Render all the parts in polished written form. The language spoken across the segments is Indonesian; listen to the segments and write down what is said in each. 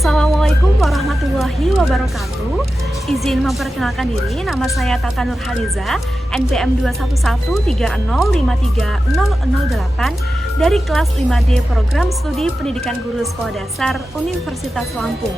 Assalamualaikum warahmatullahi wabarakatuh. Izin memperkenalkan diri, nama saya Tata Nurhaliza, NPM 21130530008 dari kelas 5D Program Studi Pendidikan Guru Sekolah Dasar Universitas Lampung.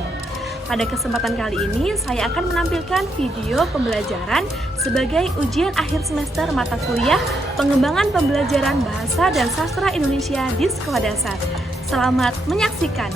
Pada kesempatan kali ini, saya akan menampilkan video pembelajaran sebagai ujian akhir semester mata kuliah Pengembangan Pembelajaran Bahasa dan Sastra Indonesia di Sekolah Dasar. Selamat menyaksikan.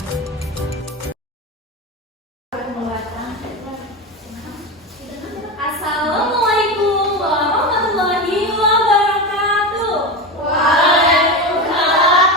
Assalamualaikum warahmatullahi wabarakatuh. Waalaikumsalam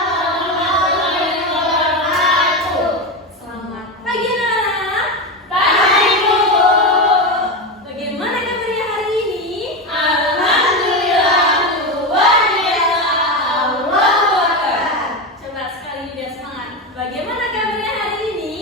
warahmatullahi wabarakatuh. Selamat pagi anak-anak. Pagi Bu. Bagaimana kabarnya hari ini? Alhamdulillah luar biasa. Allahu Akbar. Coba sekali biar semangat. Bagaimana kabarnya hari ini?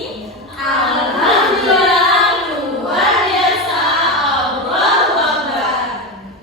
Alhamdulillah luar biasa. Allahu Akbar.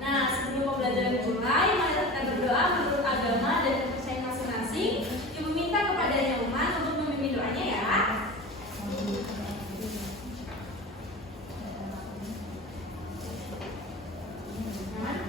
Nah, sebelum pembelajaran dimulai, mari kita berdoa menurut agama dan kepercayaan masing-masing. Ibu minta kepada Nyoman untuk memimpin doanya ya.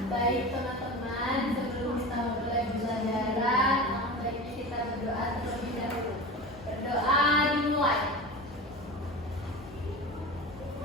Baik teman-teman, sebelum kita mulai pembelajaran, baiknya kita berdoa terlebih dahulu. Berdoa dimulai.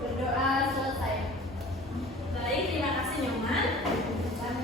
Berdoa selesai. Baik, terima kasih Nyoman.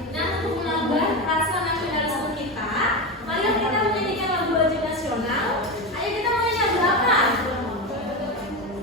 Nah, untuk menambah rasa nasionalisme kita, mari kita menyanyikan lagu wajib nasional. Ayo kita mau nyanyi lagu apa?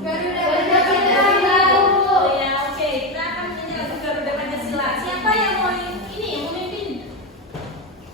Garuda Pancasila. Oh ya, oke. Kita akan menyanyi lagu Garuda Pancasila. Siapa yang mau ini memimpin?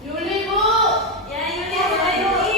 Yuli Bu. Ya, Yuli, boleh Yuli.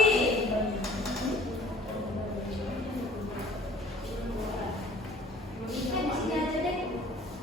Yuli kan di sini aja deh.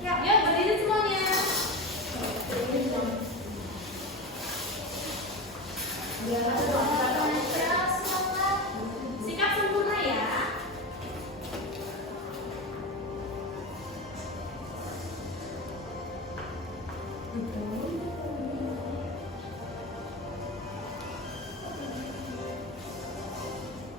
Ya, yuk berdiri semuanya. Sikap sempurna ya.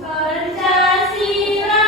Pancasila,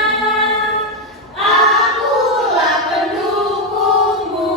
akulah pendukungmu.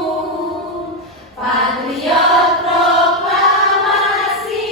Patriot proklamasi,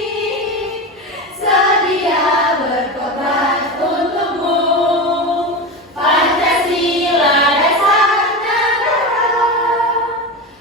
sedia berkorban untukmu. Pancasila dasar negara,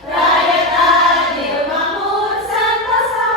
rakyat adil makmur sentosa,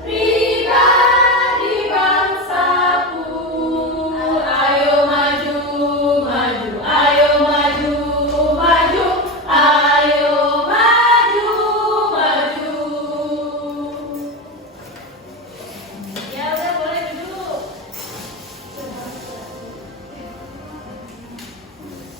pribadi bangsaku. Ayo maju, maju, ayo maju, maju, ayo maju, maju. Ya udah boleh duduk.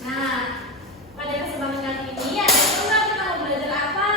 Nah, pada kesempatan kali ini ada program kita mau belajar apa?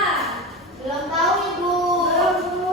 Belum tahu Ibu.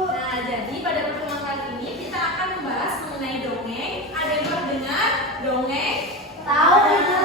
Nah, jadi pada pertemuan kali ini kita akan membahas mengenai dongeng. Ada yang pernah dengar dongeng? Tahu Ibu.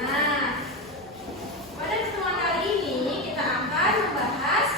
Nah, pada pertemuan kali ini kita akan membahas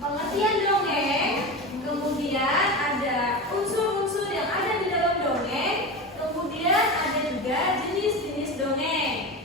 pengertian dongeng, kemudian ada unsur-unsur yang ada di dalam dongeng, kemudian ada juga jenis-jenis dongeng.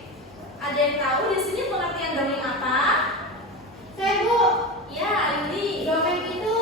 Ada yang tahu di sini pengertian dongeng apa? Saya Bu. Ya, Yuli. Dongeng itu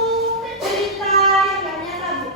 cerita yang gak nyata Bu.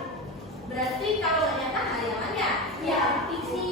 Berarti kalau nggak nyata hayalan ya? Ya, fiksi.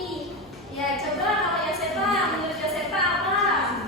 Ya, coba kalau Yoseta, menurut Yoseta apa?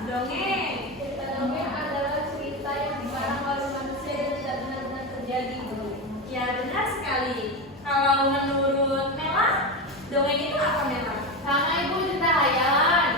Dongeng. Cerita dongeng adalah cerita yang dikarang oleh manusia dan tidak benar-benar terjadi Bu. Ya, benar sekali. Kalau menurut Mela, dongeng itu apa Mela? Sama Ibu cerita hayalan.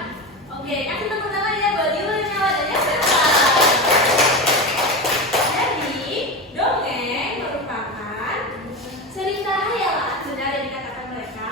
Oke, kasih tepuk tangan ya buat Yuli, Mela, dan Yoseta. Jadi, dongeng merupakan cerita hayalan, benar yang dikatakan mereka.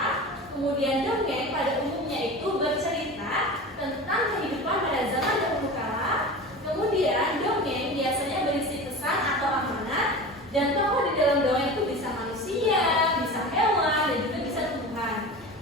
Kemudian dongeng pada umumnya itu bercerita tentang kehidupan pada zaman dahulu kala. Kemudian dongeng biasanya berisi pesan atau amanat, dan tokoh di dalam dongeng itu bisa manusia, bisa hewan, dan juga bisa Tuhan.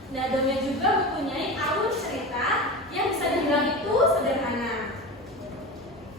Nah, dongeng juga mempunyai alur cerita yang bisa dibilang itu sederhana.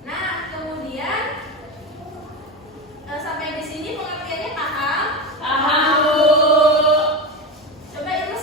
Nah, kemudian sampai di sini pengertiannya paham? Paham Bu. Coba ilmu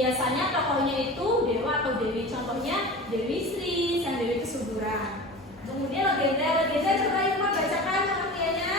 Biasanya tokohnya itu dewa atau dewi. Contohnya Dewi Sri, Sang Dewi Kesuburan. Kemudian legenda coba Irma bacakan pengertiannya.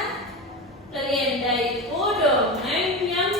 Legenda itu dongeng yang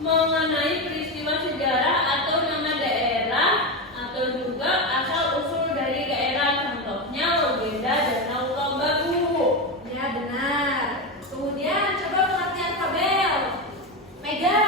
mengenai peristiwa sejarah atau nama daerah atau juga asal-usul dari daerah. Contohnya legenda Danau Tobago. Ya benar. Kemudian coba pengertian fabel. Mega.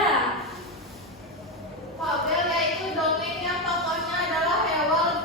Fabel yaitu dongeng yang tokohnya adalah hewan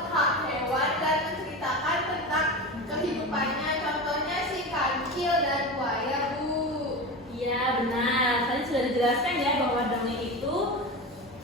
dan menceritakan tentang kehidupannya. Contohnya si kancil dan buaya, Bu. Iya benar. Tadi sudah dijelaskan ya bahwa dongeng itu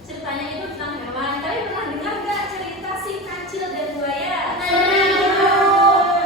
ceritanya itu tentang hewan. Kalian pernah dengar nggak cerita si kancil dan buaya?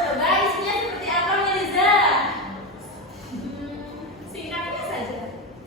Coba isinya seperti apa, Meliza? Singkatnya saja.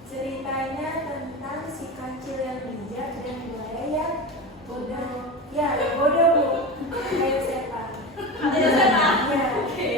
Ceritanya tentang si kancil yang bijak dan buaya yang bodoh. Ya, yang bodoh, Bu. Kayak setan. Ada siapa? Ya. Oke.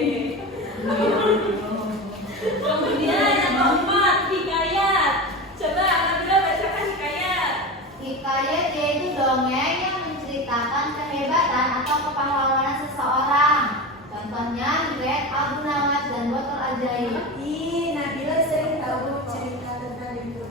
Kemudian yang keempat, hikayat. Coba Nabila bacakan hikayat. Hikayat yaitu dongeng yang menceritakan kehebatan atau kepahlawanan seseorang. Contohnya Greg, Abu Nawas, dan Botol Ajaib. Ih, Nabila sering tahu cerita tentang itu.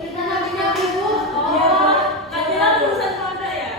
Cerita nabi-nabi, Bu. Oh, Nabila lulusan Polda ya?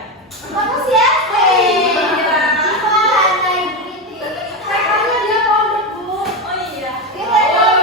Kamu siapa? Iya. Cipuan, naik Briti. Kayaknya dia pondok, Bu. Oh iya. Kita pondok.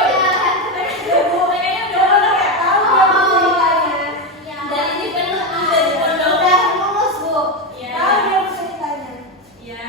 Kayaknya udah lulus ya? Tahu dia ceritanya. Dan ini kan udah di pondok. Udah lulus, Bu. Iya. Tahu dia ceritanya. Iya.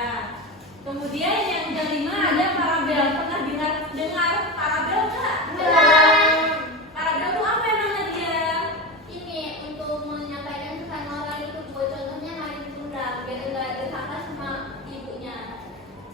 Kemudian yang kelima ada parabel. Pernah dengar parabel nggak? Parabel itu apa emangnya dia? Ini untuk menyampaikan pesan moral itu, Bu. Contohnya hari tunda biar enggak durhaka sama ibunya.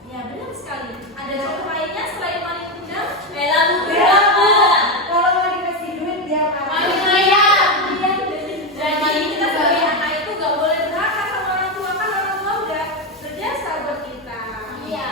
Ya benar sekali. Ada contoh lainnya selain wali tunggal? Bella Ya, Bu. Buddha. Kalau mau dikasih duit dia marah. Mami Maya. Jadi kita sebagai anak itu nggak boleh durhaka sama orang tua, kan orang tua udah berjasa buat kita. Iya.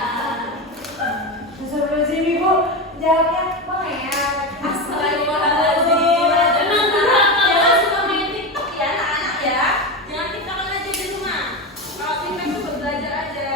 Suruh sini, Bu. Jawabnya pengen. Astagfirullahaladzim. Emang durhaka. Jangan suka main TikTok ya anak-anak ya. Jangan TikTokan aja di rumah. Kalau TikTok itu buat belajar aja.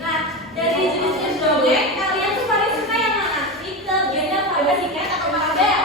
Nah, dari jenis-jenis dongeng, kalian tuh paling suka yang mana? Cerita, legenda, fabel, hikayat, atau parabel?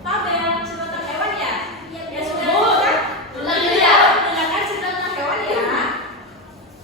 Fabel, cerita tentang hewan ya? Ya sudah, kan? Dengarkan cerita tentang hewan ya.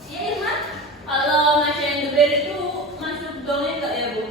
Iya, Irma? Kalau Masya yang the Bear itu masuk dongeng nggak ya, Bu?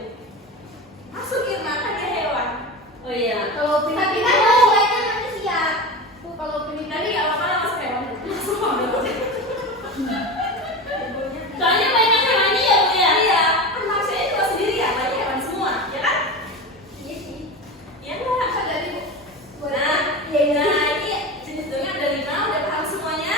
Masuk Irma, kan dia hewan. Oh iya. Kalau tapi kan buayanya manusia. Bu, kalau pilih tadi nggak apa-apa masuk hewan. Masuk fabel. Soalnya banyak hewannya ya, Bu ya. Iya, kan manusianya juga sendiri ya, banyak hewan semua, ya kan? Iya sih. Iya nggak? Kan dari nah, ini jenis dongeng ada 5, udah paham semuanya?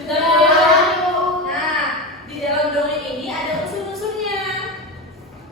Sudah, Ya. Bu. Nah, di dalam dongeng ini ada unsur-unsurnya.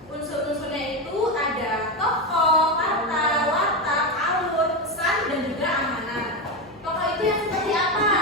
Unsur-unsurnya itu ada tokoh, kata, watak, alur, pesan, dan juga amanat. Tokoh itu yang seperti apa?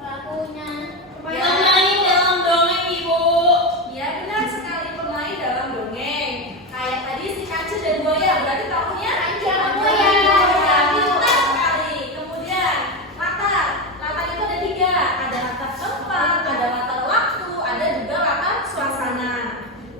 Pelakunya. Pemain dalam dongeng, Ibu. Ya benar sekali, pemain dalam dongeng. Kayak tadi si kancil dan buaya, berarti tokohnya Kancil dan buaya. buaya. Pintar sekali. Kemudian latar itu ada 3. Ada latar tempat, ada latar waktu, ada juga latar suasana.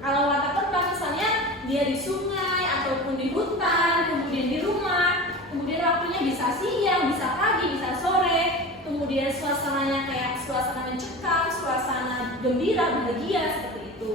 Kalau latar tempat misalnya dia di sungai ataupun di hutan, kemudian di rumah, kemudian waktunya bisa siang, bisa pagi, bisa sore. Kemudian suasananya kayak suasana mencekam, suasana gembira, bahagia seperti itu.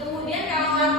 Kemudian kalau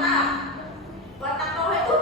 watak tokoh itu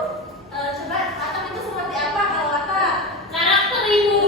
coba watak itu seperti apa kalau watak? Karakter Ibu.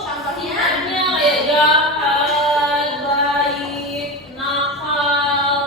Contohnya Sifatnya kayak jahat, baik, nakal,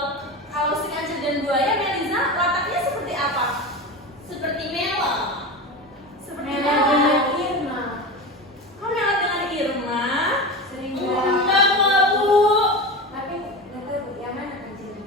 kalau si kancil dan buaya, Meliza wataknya seperti apa? seperti mewah. Seperti Mela apa? dengan Irma. Kau mewah dengan Irma? Sering Enggak bilang. mau, Bu. Tapi nggak tahu yang mana kancilnya.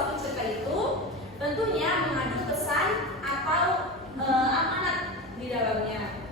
suatu cerita itu tentunya mengandung pesan atau amanat di dalamnya.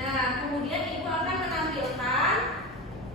Nah, kemudian ibu akan menampilkan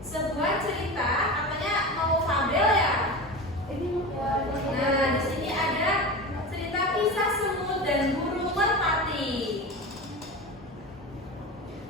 sebuah cerita, katanya mau fabel ya. Nah, di sini ada cerita kisah semut dan burung merpati.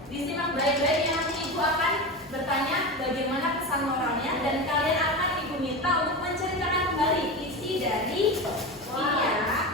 Disimak baik-baik ya, nanti ibu akan bertanya bagaimana pesan moralnya dan kalian akan ibu minta untuk menceritakan kembali isi dari ini ya.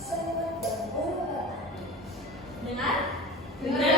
Semut dan burung merpati. Dengar? Dengar.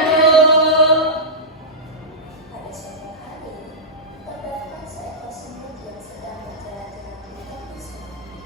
Pada suatu hari, terdapat seekor semut yang sedang berjalan-jalan di tepi sungai.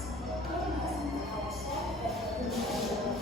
Semut pun merasa kehausan dan berusaha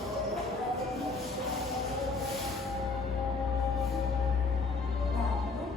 namun,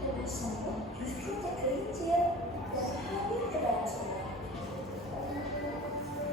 tubuh semut justru tergelincir dan hampir ke dalam sungai.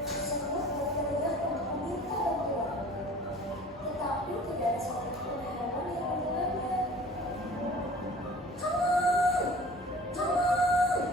Semut berteriak untuk meminta bantuan, tetapi tidak ada satupun hewan yang mendengarnya. Tolong! Tolong!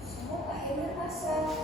Semut akhirnya pasrah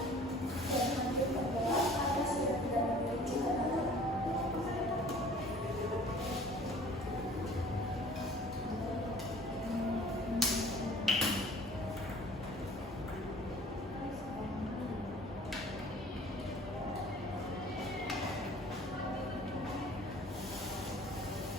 dan hampir tenggelam karena sudah tidak memiliki kata-kata.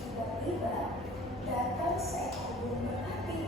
Tiba-tiba datang seekor burung merpati.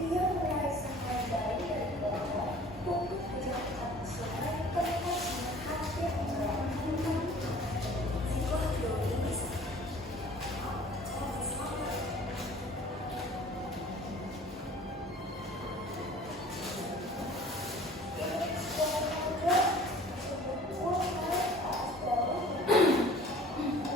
Dia meraih sang jauh dari bawah untuk ajak ke tengah sungai tempat semut hampir tenggelam. Aku Floris.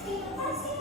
Terima kasih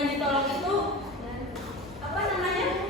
yang ditolong itu apa namanya?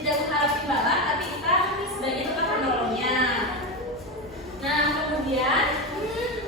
Tidak mengharap imbalan, tapi kita sebagai tempat menolongnya. Nah, kemudian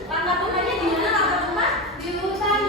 langkah Tuhannya di mana langkah Tuhan? Di hutan.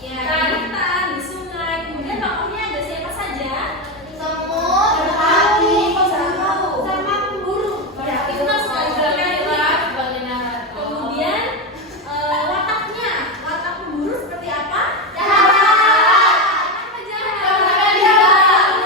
Ya, di hutan, di sungai. Kemudian tokohnya ada siapa saja? Semut, merpati, Sama pemburu. Berarti itu sekali kemudian wataknya, watak pemburu seperti apa? Karena dia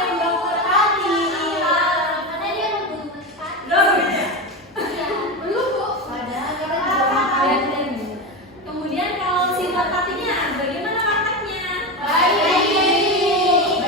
memburu merpati. Belum, Bu. Kemudian kalau si merpatinya, bagaimana wataknya? baik,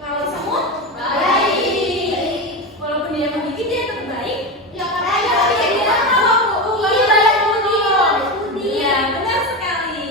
Kalau semut, baik, walaupun dia menggigit dia tetap baik. Ya karena dia tahu, Bu. Iya, benar sekali.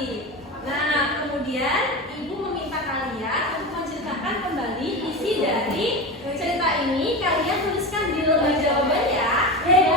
Nah, kemudian ibu meminta kalian untuk menceritakan kembali isi dari cerita ini. Kalian tuliskan di lembar jawaban ya. Baik,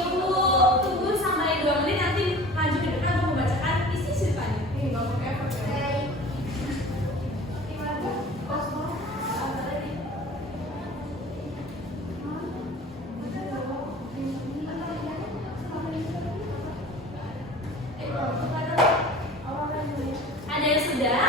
ibu tunggu sampai 2 menit, nanti maju ke depan untuk membacakan isi ceritanya. Ada yang sudah?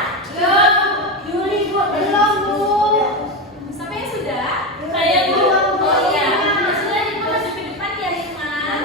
Sampai yang sudah? Saya Bu. Oh iya, yang sudah ibu maju ke depan ya, Lukman.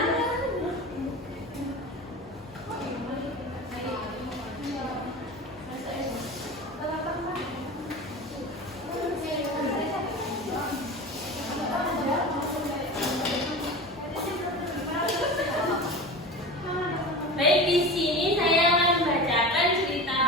Baik, di sini saya akan membacakan cerita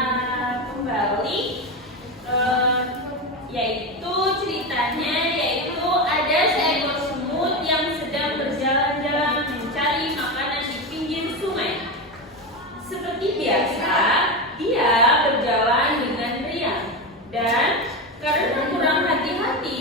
kembali, yaitu ceritanya ada seekor semut yang sedang berjalan-jalan mencari makanan di pinggir sungai. Seperti biasa, dia berjalan dengan riang dan karena kurang hati-hati,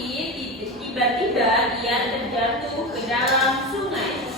tiba-tiba ia terjatuh ke dalam sungai.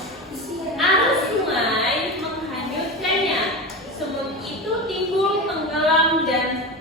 Arus sungai menghanyutkannya. Semut itu timbul tenggelam dan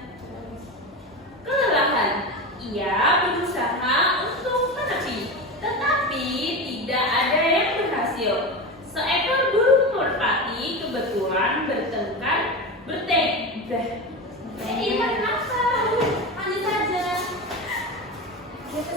kelelahan. Ia berusaha untuk menepi, tetapi tidak ada yang berhasil. Seekor burung merpati kebetulan kenapa? Lanjut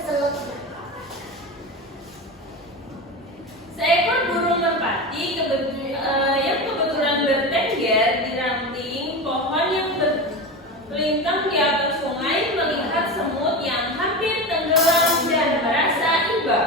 saja. Seekor burung merpati yang kebetulan bertengger di ranting pohon yang melintang di atas sungai melihat semut yang hampir tenggelam dan merasa iba.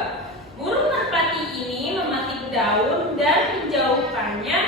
Burung merpati ini memetik daun dan menjauhkannya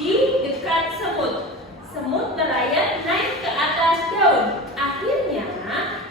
di dekat semut. Semut berlayar naik ke atas daun. Akhirnya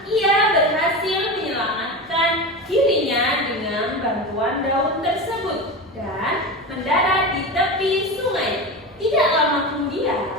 ia berhasil menyelamatkan dirinya dengan bantuan daun tersebut dan mendarat di tepi sungai. Tidak lama kemudian,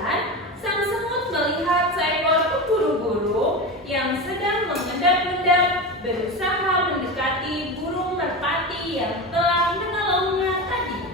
sang semut melihat seekor pemburu burung yang sedang mengendap-endap berusaha mendekati burung merpati yang telah menolongnya tadi.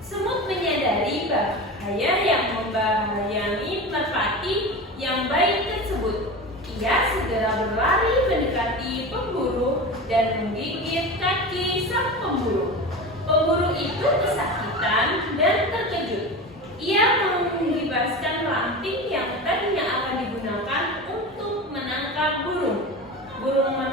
Semut menyadari bahaya yang membahayai merpati yang baik tersebut. Ia segera berlari mendekati pemburu dan menggigit kaki sang pemburu. Pemburu itu kesakitan dan terkejut. Ia